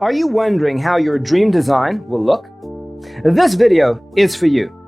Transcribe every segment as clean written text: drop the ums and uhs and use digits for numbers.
Are you wondering how your dream design will look? This video is for you.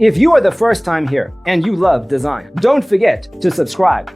If you are the first time here and you love design, don't forget to subscribe.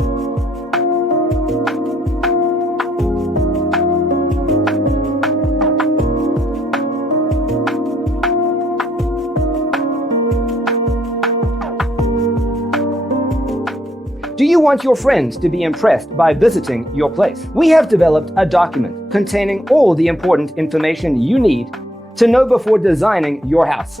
Do you want your friends to be impressed by visiting your place? We have developed a document containing all the important information you need to know before designing your house.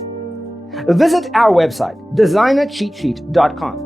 Visit our website, designercheatsheet.com.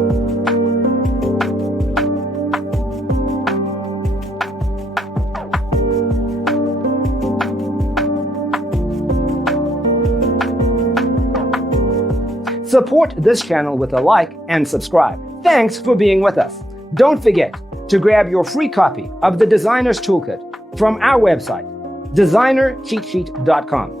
Support this channel with a like and subscribe. Thanks for being with us. Don't forget to grab your free copy of the Designer's Toolkit from our website, designercheatsheet.com.